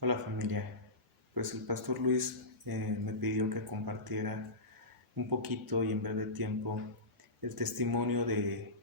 Hola familia, pues el pastor Luis me pidió que compartiera un poquito y en breve tiempo el testimonio de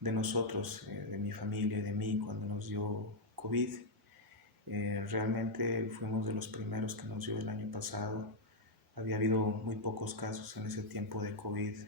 nosotros, de mi familia, de mí cuando nos dio COVID. Realmente fuimos de los primeros que nos dio el año pasado. Había habido muy pocos casos en ese tiempo de COVID,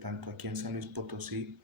tanto aquí en San Luis Potosí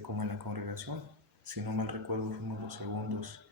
como en la congregación. Si no mal recuerdo, fuimos los segundos.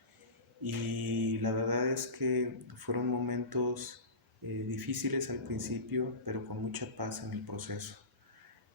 Y la verdad es que fueron momentos difíciles al principio, pero con mucha paz en el proceso.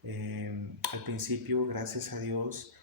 Al principio, gracias a Dios,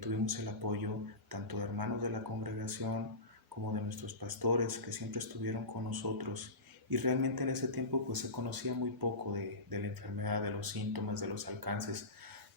tuvimos el apoyo tanto de hermanos de la congregación como de nuestros pastores que siempre estuvieron con nosotros. Y realmente en ese tiempo pues se conocía muy poco de la enfermedad, de los síntomas, de los alcances.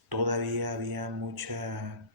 Todavía había mucha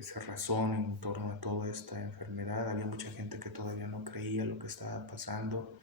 cerrazón en torno a toda esta enfermedad. Había mucha gente que todavía no creía lo que estaba pasando,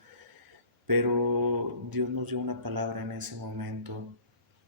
pero Dios nos dio una palabra en ese momento.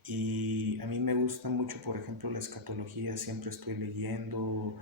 Y a mí me gusta mucho, por ejemplo, la escatología. Siempre estoy leyendo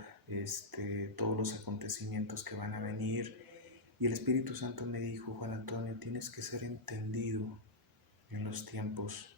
todos los acontecimientos que van a venir. Y el Espíritu Santo me dijo: Juan Antonio, tienes que ser entendido en los tiempos.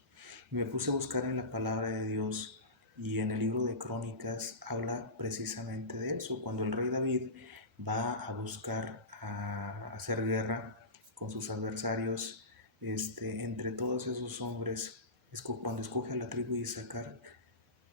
Y me puse a buscar en la palabra de Dios, y en el libro de Crónicas habla precisamente de eso. Cuando el rey David va a buscar a hacer guerra con sus adversarios, entre todos esos hombres, cuando escoge a la tribu de Isaacar,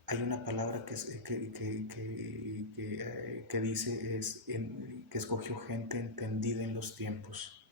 hay una palabra que dice que escogió gente entendida en los tiempos.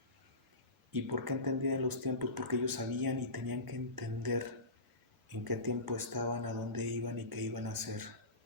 ¿Y por qué entendida en los tiempos? Porque ellos sabían y tenían que entender en qué tiempo estaban, a dónde iban y qué iban a hacer,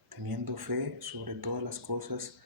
teniendo fe sobre todas las cosas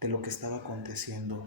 de lo que estaba aconteciendo.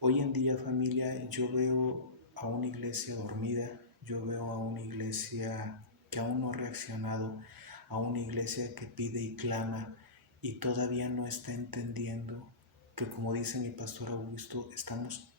Hoy en día, familia, yo veo a una iglesia dormida, yo veo a una iglesia que aún no ha reaccionado, a una iglesia que pide y clama y todavía no está entendiendo que, como dice mi pastor Augusto, estamos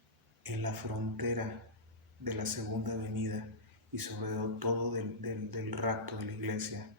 en la frontera de la segunda venida y sobre todo del rapto de la iglesia.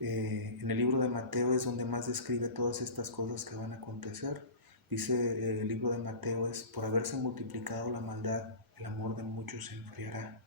En el libro de Mateo es donde más describe todas estas cosas que van a acontecer. Dice el libro de Mateo: es por haberse multiplicado la maldad, el amor de muchos se enfriará.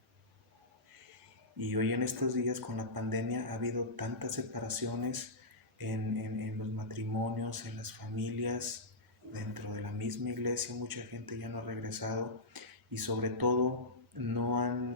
Y hoy en estos días con la pandemia ha habido tantas separaciones en los matrimonios, en las familias, dentro de la misma iglesia. Mucha gente ya no ha regresado y sobre todo no han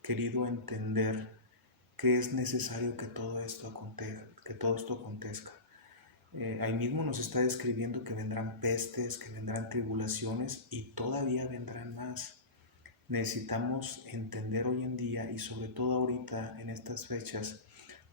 querido entender que es necesario que todo esto acontezca. Ahí mismo nos está describiendo que vendrán pestes, que vendrán tribulaciones y todavía vendrán más. Necesitamos entender hoy en día, y sobre todo ahorita en estas fechas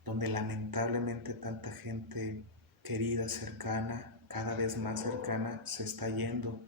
donde lamentablemente tanta gente querida, cercana, cada vez más cercana, se está yendo,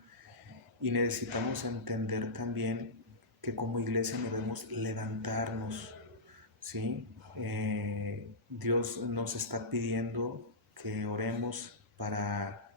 y necesitamos entender también que como iglesia debemos levantarnos, ¿sí? Dios nos está pidiendo que oremos para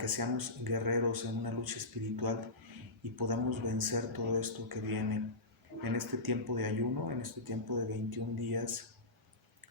que seamos guerreros en una lucha espiritual y podamos vencer todo esto que viene. En este tiempo de ayuno, en este tiempo de 21 días,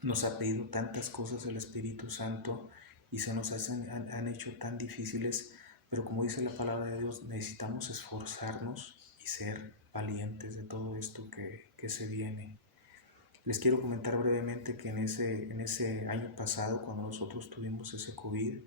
nos ha pedido tantas cosas el Espíritu Santo y se nos han hecho tan difíciles, pero como dice la palabra de Dios, necesitamos esforzarnos y ser valientes de todo esto que se viene. Les quiero comentar brevemente que en ese año pasado, cuando nosotros tuvimos ese COVID,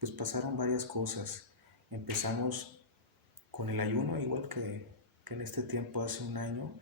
pues pasaron varias cosas. Empezamos con el ayuno, igual que en este tiempo hace un año.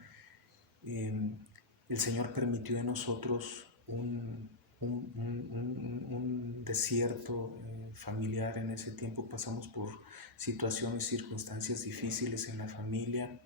El Señor permitió en nosotros un desierto familiar. En ese tiempo pasamos por situaciones, circunstancias difíciles en la familia.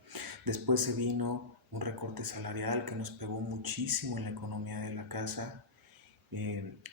Después se vino un recorte salarial que nos pegó muchísimo en la economía de la casa.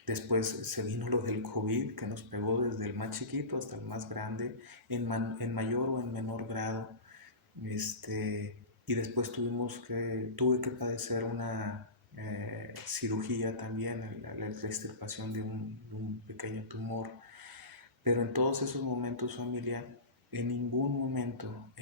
Después se vino lo del COVID, que nos pegó desde el más chiquito hasta el más grande, en mayor o en menor grado. Y después tuve que padecer una cirugía también, la extirpación de un pequeño tumor. Pero en todos esos momentos, familia, en ningún momento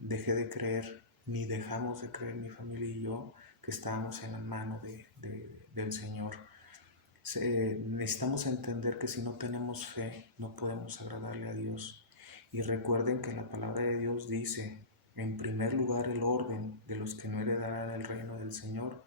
dejé de creer, ni dejamos de creer mi familia y yo, que estábamos en la mano del Señor. Necesitamos entender que si no tenemos fe, no podemos agradarle a Dios. Y recuerden que la palabra de Dios dice, en primer lugar, el orden de los que no heredarán el reino del Señor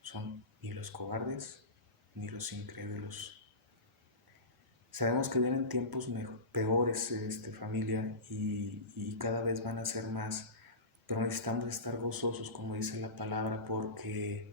son ni los cobardes ni los incrédulos. Sabemos que vienen tiempos peores, familia, y cada vez van a ser más, pero necesitamos estar gozosos, como dice la palabra, porque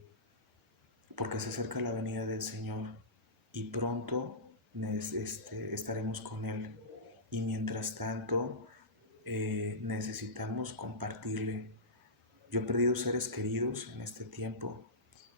se acerca la venida del Señor y pronto estaremos con Él. Y mientras tanto, necesitamos compartirle. Yo he perdido seres queridos en este tiempo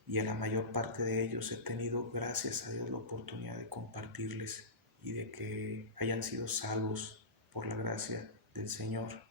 y a la mayor parte de ellos he tenido, gracias a Dios, la oportunidad de compartirles y de que hayan sido salvos por la gracia del Señor.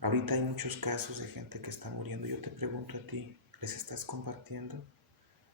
Ahorita hay muchos casos de gente que está muriendo. Yo te pregunto a ti, ¿les estás compartiendo?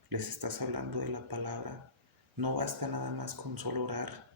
¿Les estás hablando de la palabra? No basta nada más con solo orar.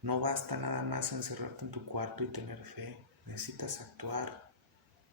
No basta nada más encerrarte en tu cuarto y tener fe. Necesitas actuar.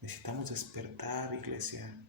Necesitamos despertar, iglesia.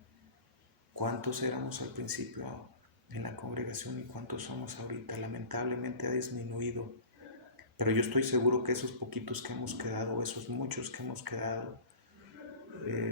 ¿Cuántos éramos al principio en la congregación y cuántos somos ahorita? Lamentablemente ha disminuido. Pero yo estoy seguro que esos poquitos que hemos quedado, esos muchos que hemos quedado,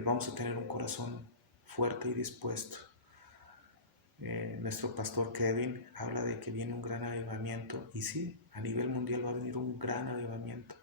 vamos a tener un corazón fuerte y dispuesto. Nuestro pastor Kevin habla de que viene un gran avivamiento, y sí, a nivel mundial va a venir un gran avivamiento.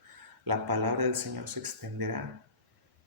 La palabra del Señor se extenderá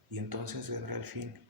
y entonces vendrá el fin.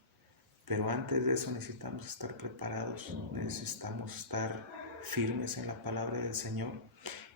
Pero antes de eso necesitamos estar preparados, necesitamos estar firmes en la palabra del Señor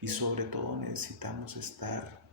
y sobre todo necesitamos estar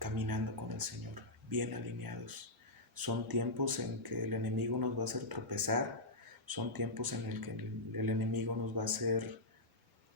caminando con el Señor, bien alineados. Son tiempos en que el enemigo nos va a hacer tropezar, son tiempos en el que el enemigo nos va a hacer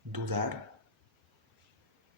dudar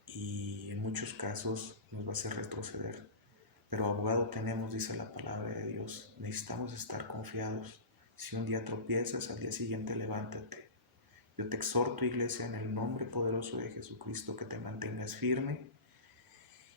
y en muchos casos nos va a hacer retroceder. Pero abogado tenemos, dice la palabra de Dios. Necesitamos estar confiados. Si un día tropiezas, al día siguiente levántate. Yo te exhorto, iglesia, en el nombre poderoso de Jesucristo, que te mantengas firme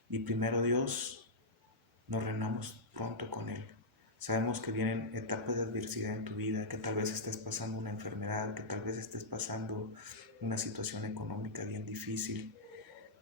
y primero Dios, nos reunamos pronto con Él. Sabemos que vienen etapas de adversidad en tu vida, que tal vez estés pasando una enfermedad, que tal vez estés pasando una situación económica bien difícil,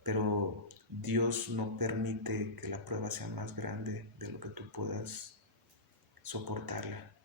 pero Dios no permite que la prueba sea más grande de lo que tú puedas soportarla.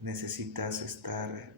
Necesitas estar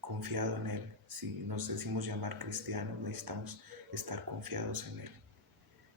confiado en Él. Si nos decimos llamar cristianos, necesitamos estar confiados en Él.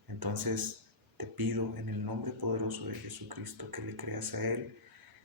Entonces te pido en el nombre poderoso de Jesucristo que le creas a Él,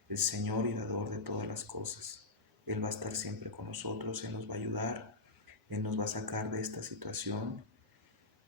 el Señor y dador de todas las cosas. Él va a estar siempre con nosotros, Él nos va a ayudar, Él nos va a sacar de esta situación,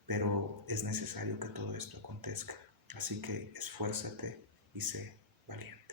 pero es necesario que todo esto acontezca. Así que esfuérzate y sé valiente.